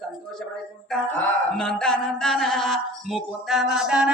సంతోషపడుకుంటా నందనందన ముకుంద మదన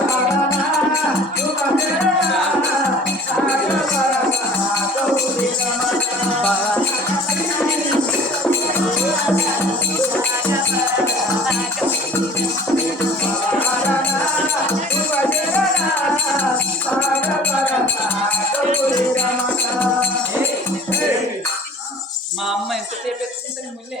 మా అమ్మ ఎంతసేపు ఎత్తుకుంటుంది ముల్లే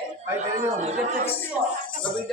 బిడ్డ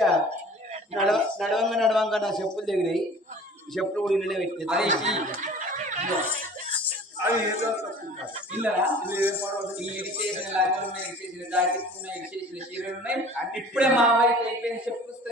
నడవంగా నా చెప్పులు దిగినాయి చెప్పులు కూడా ఇళ్ళనే పెట్టింది ఇప్పుడే మా అబ్బాయికి అయిపోయిన చెప్పుస్తే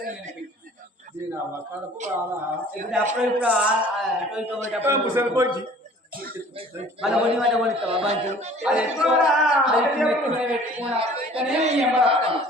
అప్పుడు మన ఒడి మాట కొనిస్తావా బాధ్యం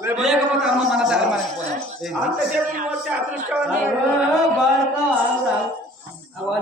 లేకపోతే అమ్మ మన ధర్మ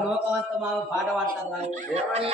లోకమంతా మా పాట పాడతారు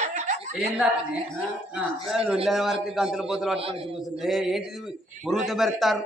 ఏందనే వరకు గంతుల పోతులు పట్టుకొని కూర్చుంది ఏంటిది ఉరువుతో పెడతారు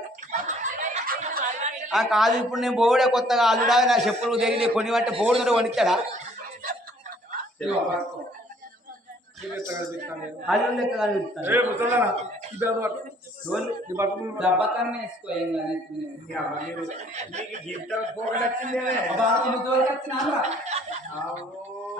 కాదు ఇప్పుడు నేను బోడే కొత్తగా అల్లుడా నా చెప్పులు తెగిలి కొన్ని వంటే బోర్డు వణిచ్చాడా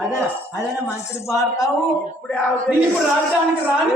అదే అదే మంత్రి పాడతావు ఇప్పుడు రాజధానికి రాని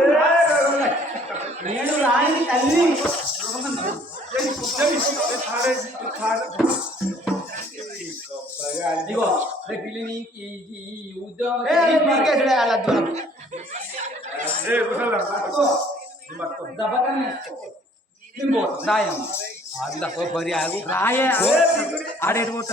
నేను రాని తల్లి ఇగో పిల్లికి ఉద్యోగం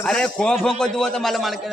అరే కోపం కొద్ది పోతే మళ్ళీ మనకి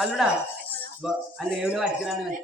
అల్లుడా అల్లు ఏమిటో వచ్చినాను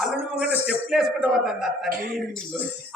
అల్లుడు ముంగట స్టెప్లు వేసుకుంటావద్దండి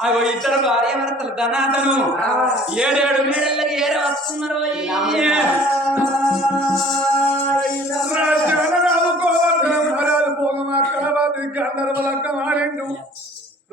అగో ఇద్దరు భార్య భర్తలు ధనాదను 7 మేడలకి ఏరే వస్తున్నారు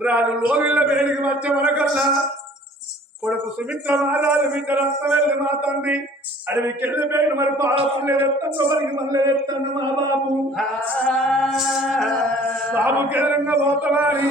రాను లోగిళ్ళ వేడికి వచ్చే వరకల్లా కొడుకు సుమిత్ర మారాలు బిడ్డ రక్తవేళ్ళు మా తండ్రి అడవికెళ్ళి పేరు మరి పాల పల్లె ఎత్తాను మరికి మళ్ళీ ఎత్తాను మా బాబు బాబుకెళ్ళంగా పోతవారి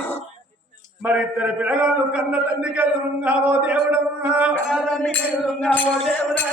మరి ఇద్దరు పిల్లగాళ్ళు కన్న తండ్రికి ఎదురున్నావో దేవుడమ్మా దేవుడా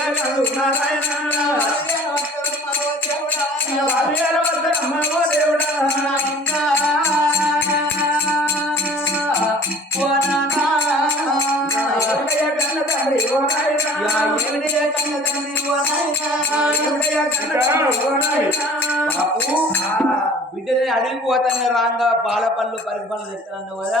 బిడ్డని అడిగి పోతాను రాంగా పాల పళ్ళు పరుగు పళ్ళు తెస్తాను కదా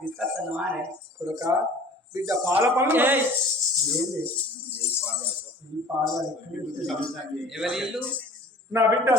తీసుకొస్తాను అనే కొడుక బిడ్డ పాల పళ్ళు ఎవరి ఇల్లు నా బిడ్డ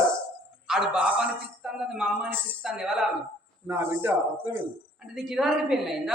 ఆడు బాబా అని పిలుస్తాను అది మా అమ్మ అని పిలుస్తాను ఎవరు నా బిడ్డ అర్థమైంది అంటే నీకు ఇదివరకు పెళ్ళి అయిందా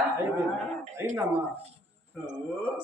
అయిందమ్మా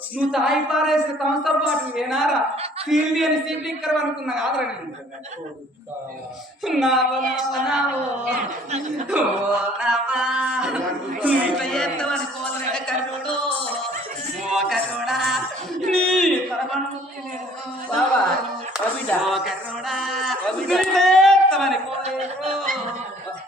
నువ్వు తాయి పారేసిన సంవత్సరం పాటు ఏనారా సీల్ది అని సీబ్లిక్కర్ అనుకున్నా కాదురా నేను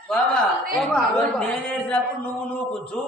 బాబా నేను ఏడ్చినప్పుడు నువ్వు కూర్చు,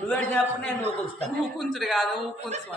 నువ్వు ఏడ్చినప్పుడు నేను నువ్వు కూర్చుతాను. నువ్వు కుంచుడు కాదు కుంచు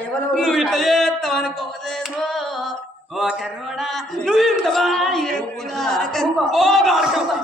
ఎవరు నువ్వు ఇట్లా చేస్తావనుకోలేదో ఓ కర్రోడా నువ్వు ఇంత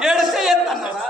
ఏడిస్తే చేస్తాన్నావా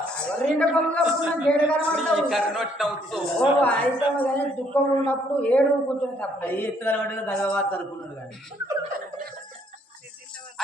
దుఃఖం ఉన్నప్పుడు ఏడు కొంచెం తప్ప ఎత్తుగా దగవాత అనుకున్నాడు కానీ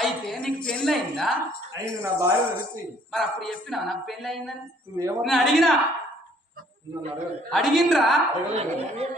అయితే నీకు పెళ్ళి అయిందా? అయింది. నా భార్య నడిపింది. మరి అప్పుడు చెప్పినా నాకు పెళ్ళి అయిందని నువ్వేమో నేను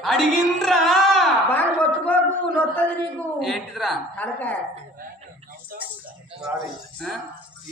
అడిగినరా బాగా మొత్తుకోకు నొత్తది నీకు ఏంటిదిరా తలకాయ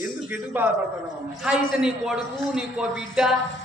ఎందుకు ఎందుకు బాధపడుతున్నావు? అయితే నీ కొడుకు నీకో బిడ్డ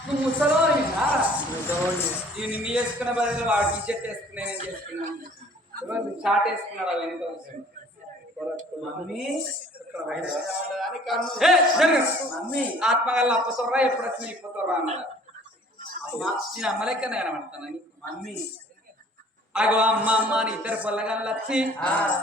నువ్వు ముసలో నిన్ను వేసుకున్న బదులు వాడు టీషర్ట్ వేసుకున్నా నేను చేసుకున్నాను షార్ట్ వేసుకున్నాడు వెనుక మమ్మీ ఆత్మగాళ్ళు అప్పతోర్రా ఎప్పుడు వచ్చిన ఇప్పతోర్రా అన్నారు. నేను అమ్మలెక్కనే కనబడతాను మమ్మీ అగో అమ్మ అమ్మ అని ఇద్దరు పొల్లగాళ్ళు వచ్చి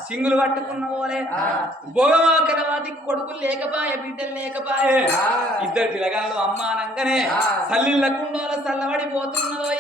సింగులు పట్టుకున్న పోలే భోగవాకరవాదికి కొడుకులు లేకపాయే బిడ్డలు లేకపాయే ఇద్దరు పిల్లగాళ్ళు అమ్మ అనగానే సల్లిళ్ళకుండా చల్లబడిపోతున్నదో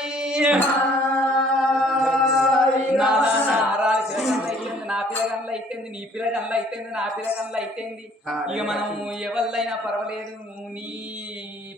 నా పిల్లగండ్ల అయితేంది నీ పిల్లగండ్ల అయితేంది నా పిల్లగండ్ల అయితేంది ఇక మనం ఎవరిదైనా పర్వాలేదు నీ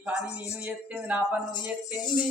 పని నేను ఎత్తేంది నా పని నువ్వు ఎత్తేంది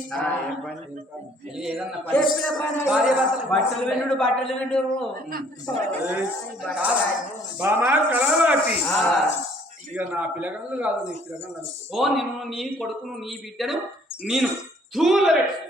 ఏదన్నా బట్టలు వెండు బామా కళావతి ఇక నా పిల్లగాళ్ళు కాదు నీ పిల్లగాళ్ళు. ఓ నిన్ను నీ కొడుకును నీ బిడ్డను నేను తూల పెట్టి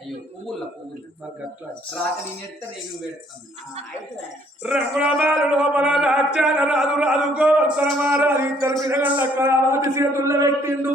అయ్యో పువ్వుల రాక నేను ఎత్తా నేను పెడతాను. రంగుల బాలు లోపల రాజ్యాల రాదు రాదు గోవర్ధనమా రాదు ఇద్దరు పిల్లగాళ్ళ కళావతి చేతుల్లో పెట్టిండు.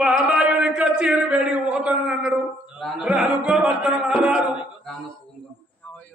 బాబాయుని కచ్చేరు వేడికి పోతానన్నాడు. రాదు గోవర్ధనమా రాదు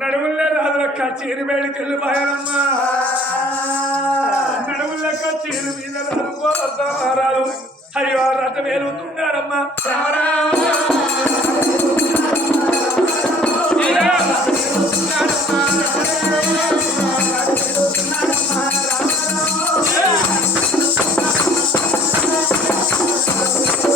నడువులే రాదుల కచ్చేరి వేడికి వెళ్ళిపోయారమ్మా. నడువులే కచ్చేరి మీద రాదు గోవర్ధనమా రాదు. అయ్యో రథ వేలుతున్నాడమ్మా.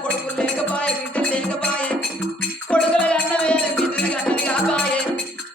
కొడుకులు లేకపాయే బిడ్డలు లేకపాయే కొడుకుల కన్న వేరే బిడ్డలు కన్నది కాపాయే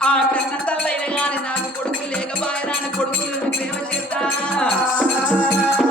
ఆ కన్న తల్లైన గాని నాకు కొడుకులు లేకపాయే నాన్న కొడుకులను ప్రేమ చేస్తా.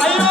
అయ్యో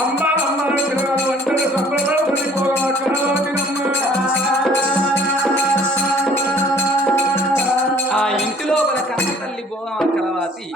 అమ్మా అమ్మ పిల్లలు అంటే సంప్రదాయం పోగా ఆ ఇంటి లోపల కన్న తల్లి భోగం కలవాతి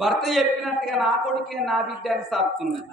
భర్త చెప్పినట్టుగా నా కొడుకే నా బిడ్డ అని సాపుతున్నది.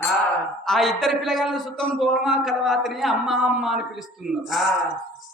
ఆ ఇద్దరు పిల్లగాళ్ళు సుతం భోగమా కలవాతిని అమ్మ అమ్మ అని పిలుస్తున్నారు.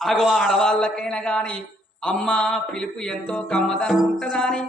అగో ఆడవాళ్ళకైనా గాని అమ్మ పిలుపు ఎంతో కమ్మదనం ఉంటదని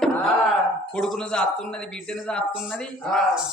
కొడుకును సాపుతున్నది బిడ్డను సాపుతున్నది.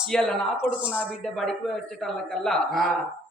ఇవాళ నా కొడుకు నా బిడ్డ బడికి వచ్చేటల్లకల్లా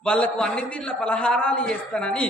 వాళ్ళకు అన్ని తీర్ల పలహారాలు చేస్తానని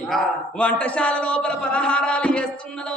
వంటశాల లోపల పలహారాలు చేస్తున్నదో.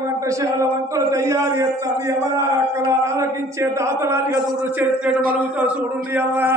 వంటశాల వంటలు తయారు చేస్తాను. ఎవరా అక్కడ ఆలకించే దాతలాదిగా చూడు చేస్తాడు మలుగుతా చూడండి. ఎవరా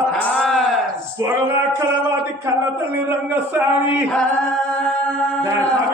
పొగవాటి కళ్ళ తల్లి రంగస్వామి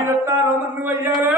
చెప్తారు నన్ను అయ్యారు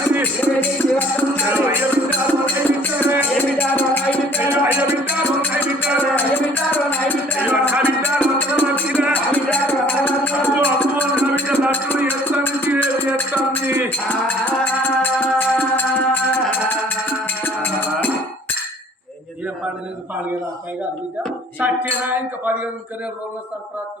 ఇంకా 15 రోజుల సంక్రాంతి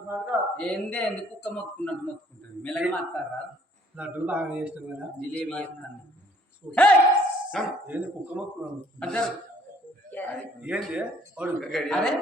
ఏందే ఎందుకు కుక్క మొత్తుకున్నట్టు మొత్తుకుంటుంది మెల్లగా మాట్లాడరా లడ్డూలు బాగా చేస్తాం కదా జిలేబీ చేస్తాను ఏంది కుక్క మొక్కున్నాను అందరు ఏంది అరే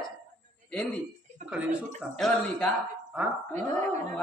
ఏంది అక్కడ నేను చూస్తా ఎవరు నీకా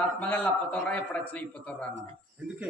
ఆత్మగల్ అప్పతోర్రా ఎప్పుడు వచ్చినా ఇప్పతోర్రా అన్నాడు ఎందుకే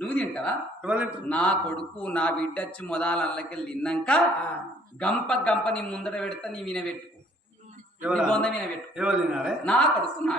నువ్వు తింటావా ఎవరు నా కొడుకు నా బిడ్డ వచ్చి మొదల అల్లకెళ్ళి తిన్నాక గంప గంప నీ ముందర పెడతా నీ విన పెట్టుకో బొంద విన పెట్టుకో ఎవరు తినారే నా కొడుకు నా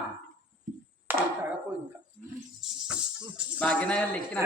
భాగ్యనగర్ లెక్కిన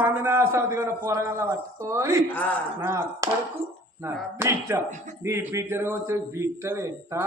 మందిన సౌది కూడా పోరగాల పట్టుకొని నా కొడుకు నా బిడ్డ నీ బిడ్డలు వచ్చి బిడ్డ ఎట్టా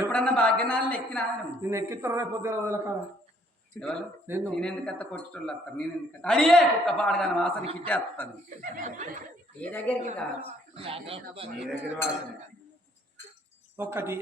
ఎప్పుడన్నా భాగ్యనగర్ ఎక్కినా నేను ఎక్కిస్తారు రేపు పొద్దున రోజుల కాడ నేను ఎందుకంత కొట్టేటోళ్ళు వస్తారు నేను ఎందుకంటే అడిగే కుక్క పాడగానే వాసన కిట్టే వస్తాను ఒక్కటి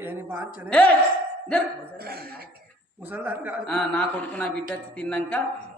నా కొడుకు నా బిడ్డ తిన్నాక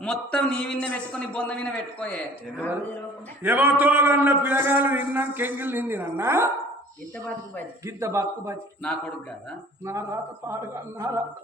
మొత్తం నీ విన్న పెట్టుకొని బొంద విన పెట్టుకోయే ఎవరితో కన్నా పిల్లగాలు విన్నాక ఎంగిల్ నిందినన్న గిద్ద బతుకు బతి నా కొడుకు కాదా నా రాత పాడుగా నా రాత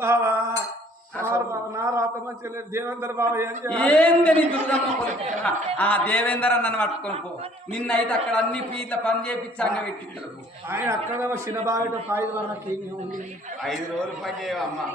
బావా నా రాత మంచి దేవేందర్ బాబా ఏందని దుర్గమ్మ కొడుకు ఆ దేవేందర్ నన్ను పట్టుకొని పో నిన్నైతే అక్కడ అన్ని పీట్ల పని చేపించి అంగ పెట్టిస్తారు ఆయన అక్కడ చిన్నబావిట 5 వరకు 5 రోజులు పని చేయవమ్మా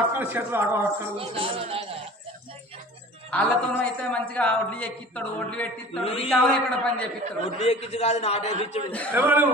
అక్కడ చెట్లు అక్కడ వాళ్ళతోనూ అయితే మంచిగా ఒడ్లు ఎక్కిస్తాడు ఒడ్లు పెట్టిస్తాడు కావాలి ఎక్కడ పని చేపిస్తాడు ఒడ్లు ఎక్కించు కాదు నాటు ఎక్కించుడు ఎవరు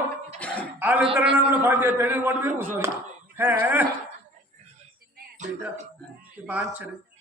వాళ్ళు ఇతర పని చేస్తే ఒడ్డు మీద కూర్చోని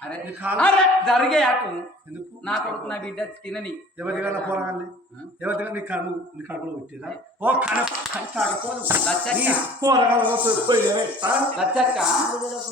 అరే జరిగే ఆకు ఎందుకు నా కొడుకు నా బిడ్డ తినని ఎవరికైనా పోరాలి ఎవరికైనా నీ కడుపులో పెట్టిరా ఓ లచ్చక్క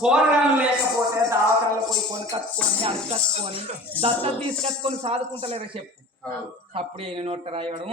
పోరగాళ్ళు లేకపోతే దావకాల్లో పోయి కొనుకచ్చుకొని అడుకచ్చుకొని దత్తలు తీసుకచ్చుకొని సాదుకుంటలేరా చెప్పు అప్పుడు ఏ నోట రాయడం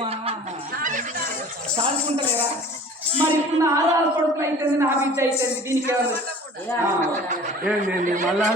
సాదుకుంటలేరా మరి ఇప్పుడు నా ఆధార కొడుకులు అయితే నా బిడ్డ అయితే దీనికి ఏంటి మళ్ళా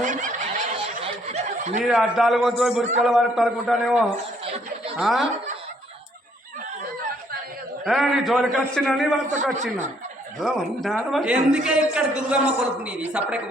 నీ అద్దాలు కొంచెం బురికల వారికి తరుకుంటానేమో నీ జోలికి వచ్చినా నీ వార్తకు వచ్చినా ఎందుకే ఇక్కడ దుర్గమ్మ కొడుకు నీది సపరేట్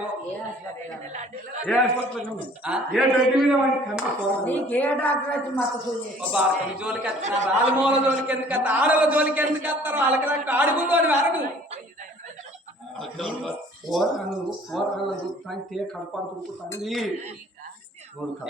జోలికి వచ్చిన రాలిమూల జోలికి ఎందుకు వస్తా ఆడవ జోలికి ఎందుకు వస్తారు వాళ్ళకి ఆడుకుంటూ అని వరకు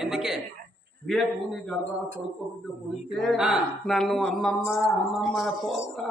ఎందుకే రేపు నీ గర్భాల కొడుకు బిడ్డ పుడితే నన్ను అమ్మమ్మ అమ్మమ్మ పోతా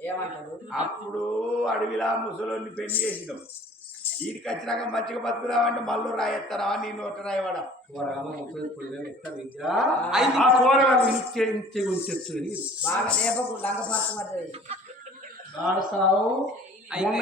ఏమంటారు అప్పుడు అడవిలా ముసలోని పెళ్లి చేసినాం వీడికి వచ్చినాక మంచిగా బతుకుదామంటే మళ్ళీ రాయేస్తారా నీ నోట రాయవాడ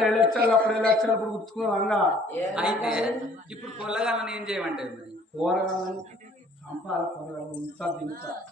ఎలక్షన్లు అప్పుడు ఎలక్షన్లు అప్పుడు గుర్తుకున్నాం అయితే ఇప్పుడు పొల్లగాలను ఏం చేయమంటే మరి కూరగాయలు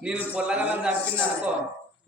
నేను పొల్లగాలను చంపింది అనుకో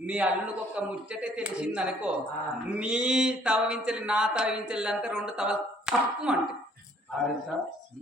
నీ అల్లుడికి ఒక్క ముచ్చటే తెలిసింది అనుకో నీ తవ్వించలి నా తవ్వించలి అంతా 2 తవలు తక్కువ అంటే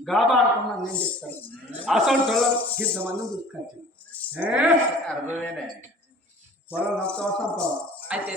గాబా అనుకున్నా నేను చెప్తాను అసలు ఇంతమంది తీసుకొచ్చి అయితే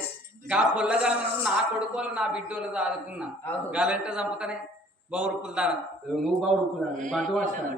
గా పొల్లగాలను నా కొడుకోలు నా బిడ్డోళ్ళు దాదుకున్నా గాలంటే చంపుతానే బౌరుకులు దాన నువ్వు బౌరుకులు బంటు వస్తాను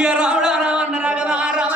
ఇక రాముడా రామన్న రాఘవ రామ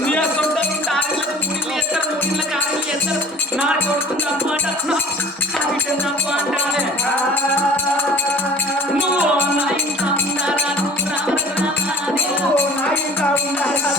నీ సొంత నా కొడుకు నమ్మాట నా బిడ్డ నమ్మంటానే నువ్వు నా ఇంత ఉన్నారా నువ్వు రామరామాని నా ఇంత ఉన్నారా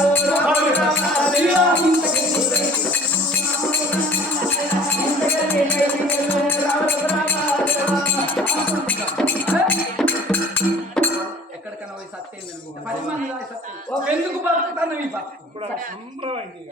ఎక్కడికైనా పోయి సత్యం 10 మంది సత్యం ఎందుకు బతుకుతాను ఈ బతుకు ఇప్పుడు సంబరమైంది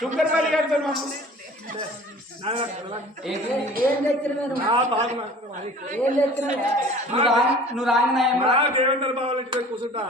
శుక్రవారి గారితో ఏం తెచ్చిన మీరు ఏం తెచ్చిన నువ్వు రాయన దేవేంద్ర బాబు ఇంటి పోయి కూర్చుంటా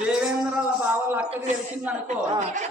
దేవేంద్రాల బావలు అక్కడ తెలిసింది అనుకో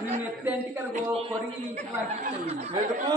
నేను ఎత్తి ఎంటికలు కొరిగి ఇంటికి పంపిస్తాను ఎందుకు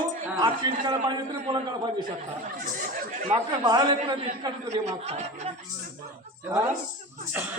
ఆ ఇంటికాడ పని చేస్తే పొలం కాడ పని చేసేస్తా మా అక్క బాగా లేకుండా ఇంటికట్టుతుంది మా అక్క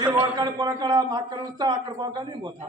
ఈ పొలకాడ పొలకాడ మా అక్కడ వస్తా అక్కడ పొలకాడ నేను పోతా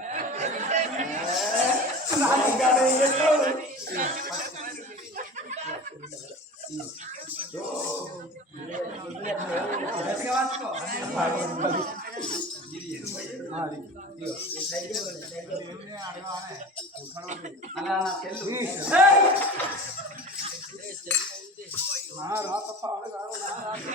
అలా నా తెలు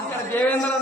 అక్కడ దేవేంద్ర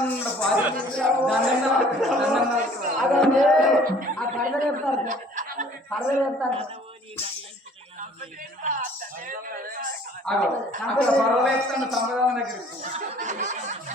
అక్కడ పర్వాలేస్తాను సంప్రదాయం దగ్గర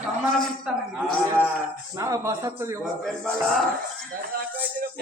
సమ్మానం ఇస్తాను నా బస్ వస్తుంది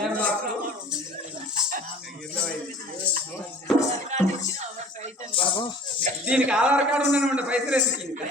ఏం దీనికి ఆధార్ కార్డు ఉన్నాను పైసలు ఎందుకు ఇంకా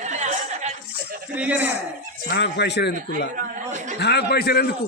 ఫ్రీగానే నాకు పైసలు ఎందుకు నాకు పైసలు ఎందుకు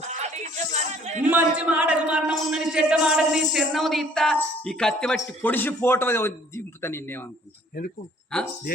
మంచి మాటకు మరణం ఉన్నది చెడ్డ మాటకు నీ చిరునవ్వు తీస్తా ఈ కత్తి బట్టి పొడిసి ఫోటో దింపుతా నిన్నేమనుకుంటా ఎందుకు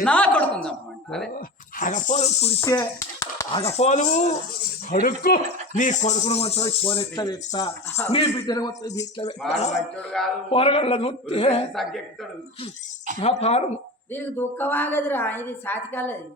నా కొడుకుందాం అదే అగపోలు పుడితే అగపోలు కొడుకు నీ కొడుకును మొత్తం ఫోన్ ఎత్తా నీ బిడ్డను మొత్తం ఇట్లా పొరగల్ల చూస్తే నా పారు దీనికి దుఃఖమాగదురా ఇది సాతికాలది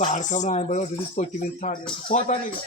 బాడకం ఆయన పొట్టి వింటాడు పోతాను ఇక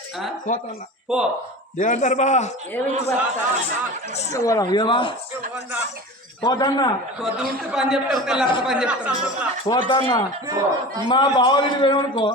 పోతాను పో దేవేందర్ బా ఏమా పోతాన్నా పొద్దుంటే పని చెప్తారు తెల్లాక పని చెప్తారు పోతాన్నా మా బావలికి పోయామనుకో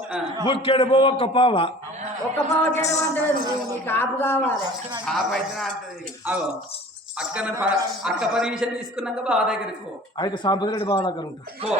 బుక్కెడు పో ఒక్క పావ ఒక్క పావకేడు అంటలేదు నీకు ఆపు కావాలి అగో అక్క పర్మిషన్ తీసుకున్నాక బావ దగ్గరికి పో అయితే సాంపతిరెడ్డి బావ దగ్గర ఉంటా పో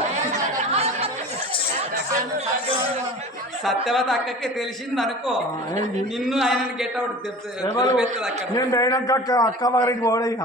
సత్యవత అక్కకి తెలిసింది అనుకో నిన్ను ఆయన గెట్ అవుట్ అక్కడ నేను పోయినాక అక్క వారికి పోడే ఇక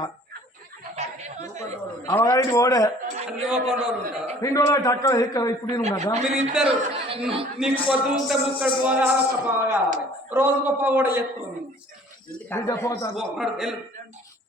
అమ్మగారికి పోడే అన్ని ఒక రోజులు ఉంటావు 2 రోజులు అక్క ఇక్కడ ఇప్పుడు నేను ఉన్నదా మీరు ఇద్దరు నీకు పొద్దుంటే ముక్కడు పోగా ఒక పావ కావాలి రోజు గొప్ప కూడా చెప్తాను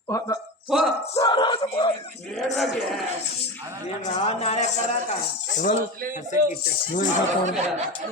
పోతా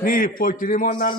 నీ పొట్టినేమో అన్నారు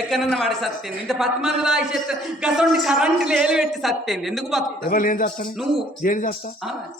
ఎక్కడన్నా వాడి సత్యం ఇంత 10 మంది రాయి చేస్తే గసండి కరెంట్ లేలు పెట్టి సత్యం ఎందుకు బతుకు ఎవరు ఏం చేస్తాను నువ్వు ఏం చేస్తా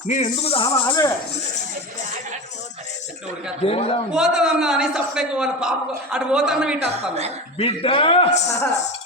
నేను ఎందుకు అదే పోతానన్నా అని సప్లై వాళ్ళ పాప అటు పోతాను వీటి వస్తాను బిడ్డ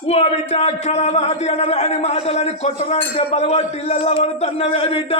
ఓ బిడ్డ కళాది అనరాని మాటలని కొట్టడానికి దెబ్బలు కొట్టి ఇళ్ళల్లో కొడుతున్నవే బిడ్డ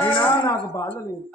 అయినా నాకు బాధ లేదు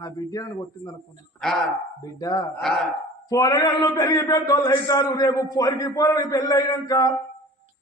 నా బిడ్డ అని కొట్టింది అనుకున్నా బిడ్డ పొరగళ్ళు పెరిగి పెద్దోళ్ళు అవుతారు రేపు పొరకి పెళ్ళి అయినాక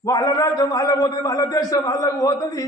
వాళ్ళ రాజ్యం వాళ్ళ పోతుంది వాళ్ళ దేశం వాళ్ళకు పోతుంది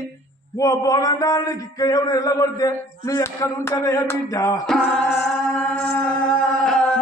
ఓ బోగందానికి ఇక్కడ ఎవరు వెళ్ళగొడితే నువ్వు ఎక్కడ ఉంటావే బిడ్డ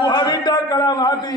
ఓ బిడ్డ అక్కడ మాటి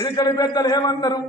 ఎదుకడి పెద్దలు ఏమన్నారు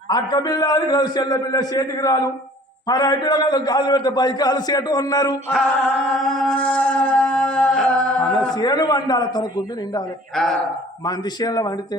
అక్క బిల్ల అది కాదు చెల్ల బిల్ల చేతికి రాదు పరాయి పిల్లలు గాలి పెడితే పైకాలు సేటు ఉన్నారు మన చేను వండాలి తన గుడ్డు నిండాలి మంది చేనులో వండితే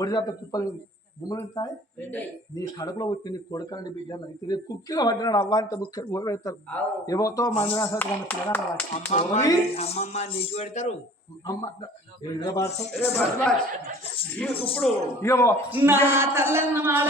ఒడిదాత కుప్పలు గుమ్మలు ఉంటాయి నీ కడుపులో వచ్చి నీ కొడుకండి బిడ్డ అయితే రేపు కుక్కిలో పట్టినాడు అవ్వంత బుక్కలు పోయి పెడతారు ఏవోతో మంది అమ్మమ్మ నీకు పెడతారు ఇప్పుడు ఏవో నా తల్లన్న మాట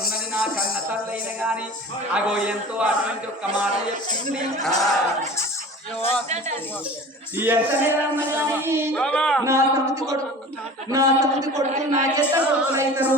ఉన్నది నా కన్న తల్లైన గాని అగో ఎంతో అటువంటి ఒక్క మాట చెప్తుంది ఎంతనే రమ్మని నా సమితి కొడుకు నాకెంత కొడుకులైతారు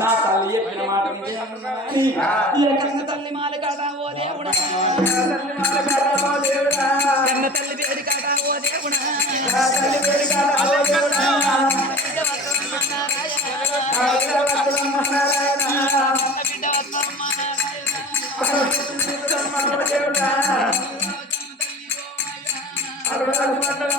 నా తల్లి చెప్పిన మాట కన్న తల్లి మాల కాటా ఓ దేవుడా కన్న తల్లి పేరు కాటా ఓ దేవుడా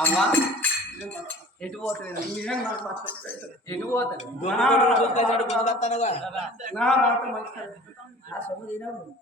అమ్మా ఎటు పోతుంది ఎటు పోతుంది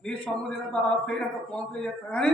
నీ సొమ్ము తిన బాబా పేరు ఫోన్ పే చేస్తా కానీ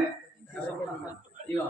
ఇగో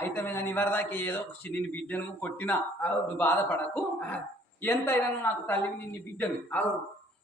అయితే కానీ ఇవరిదాకా ఏదో నేను బిడ్డను కొట్టినా నువ్వు బాధపడకు ఎంతైనా నాకు తల్లివి నిన్ను బిడ్డను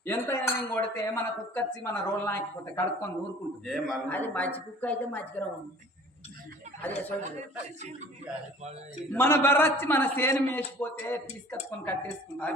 ఎంతైనా నేను కొడితే మన కుక్కచ్చి మన రోల్ నాకిపోతే కడుక్కొని ఊరుకుంటుంది అది మంచి కుక్క అయితే మంచిగా ఉంది. అదే మన బర్రచ్చి మన సేను మేసిపోతే తీసుకొచ్చుకొని కట్టేసుకుంటా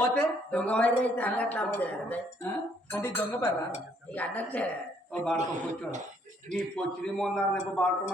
పోతే దొంగ బర్రె అయితే అన్నట్లా అంటే దొంగ బర్ర ఇక అన్నట్లే బాడుకోవచ్చు నీ పొచ్చి మొన్నారు బాడుకో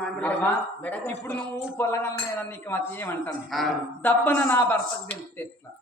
ఇప్పుడు నువ్వు పొల్లగల లేదని నీకు మతి ఏమంటాను దప్పన నా భర్తకు తెలిస్తే ఎట్లా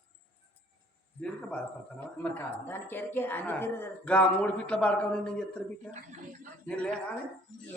దేనికి బాధపడతాను మరి కాదు దానికి ఎరికే అన్ని గా 3 ఫీట్ల బాడుకోని నేను చెప్తాను బిడ్డ నేను లేనా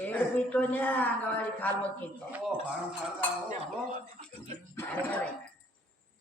7 ఫీట్లోనే అంగవాడి కాలు మొక్కింది.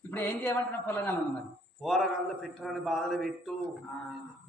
ఇప్పుడు ఏం చేయమంటున్నా పొల్లగల మరి పోరగాళ్ళు పెట్టరని బాధలు పెట్టు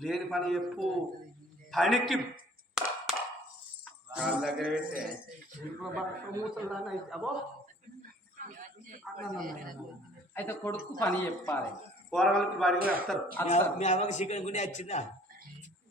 లేని పని చెప్పు పనికి దగ్గర పెట్టే అయితే కొడుకు పని చెప్పాలి పోరగాళ్ళకి బాడిగా వస్తారు మీ అమ్మకి చికెన్ గుడి వచ్చిందా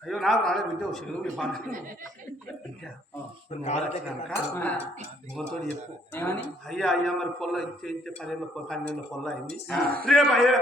అయ్యో నాకు రాలేదు బిడ్డ వచ్చింది మీ పని చెప్పు ఏమని అయ్యా మరి పొల్ల ఇచ్చే 12 పొల్ల అయింది రేపు అయ్యా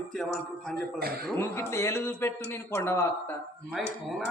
ఇస్తే ఏమంటారు పని చెప్పాలంటారు నువ్వు ఇట్లా ఏలు చూపెట్టు నేను కొండవాకుతా మై పోనా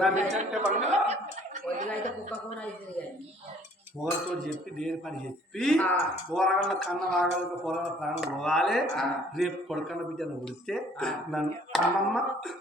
నా బిడ్డంటే బంగా కొద్దిగా అయితే కుక్క కూర అవుతుంది కానీ పొగలతో చెప్పి దేని పని చెప్పి పోరగళ్ళ కన్న వాగలతో పొరగల ప్రాణం పోవాలి రేపు కొడుకన్న బిడ్డను ఉడితే నన్ను అమ్మమ్మ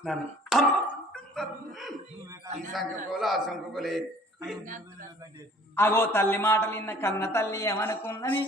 నన్ను ఈ సంఖ్యకోలు ఆ సంఖ్యకోలు అగో తల్లి మాటలు విన్న కన్న తల్లి ఏమనుకున్నది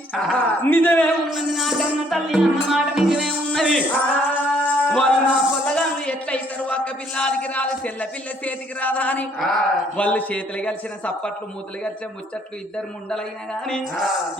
నిజమే ఉన్నది నా కన్న తల్లి అన్న మాట నిజమే ఉన్నది వాళ్ళు నా పొల్లగాళ్ళు ఎట్లయితారు అక్క పిల్లాడికి రాదు చెల్ల పిల్ల చేతికి రాదా అని వాళ్ళు చేతులు కలిసిన సప్పట్లు మూతులు కలిసిన ముచ్చట్లు ఇద్దరు ముండలైనా గాని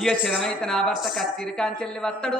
ఇక క్షణమైతే నా భర్త కత్తిరి కాంచెల్లి వస్తాడు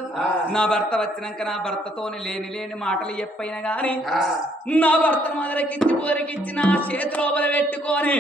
నా భర్త వచ్చినాక నా భర్తతోని లేని మాటలు చెప్పైనా గాని నా భర్తను మొదలకిచ్చి పోరికిచ్చి నా చేతి లోపల పెట్టుకొని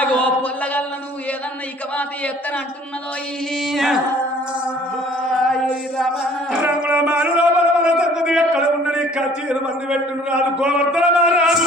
అగో పొల్లగలను ఏదన్నా ఇక మాట ఎత్తనంటున్నదో ఎక్కడ ఉన్నది కచ్చీరు మంది పెట్టిన రాదు గోవర్ధన రాదు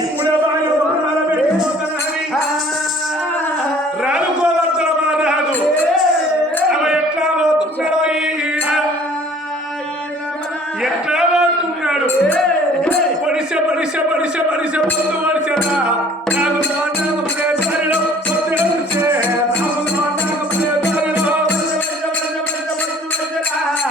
ఇప్పుడే రాదు గోవర్ధన రాదు అవి ఎట్లా పోతున్నాడో ఎట్లా పోతున్నాడు పడిస ముందు వడిసరా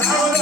నాగులో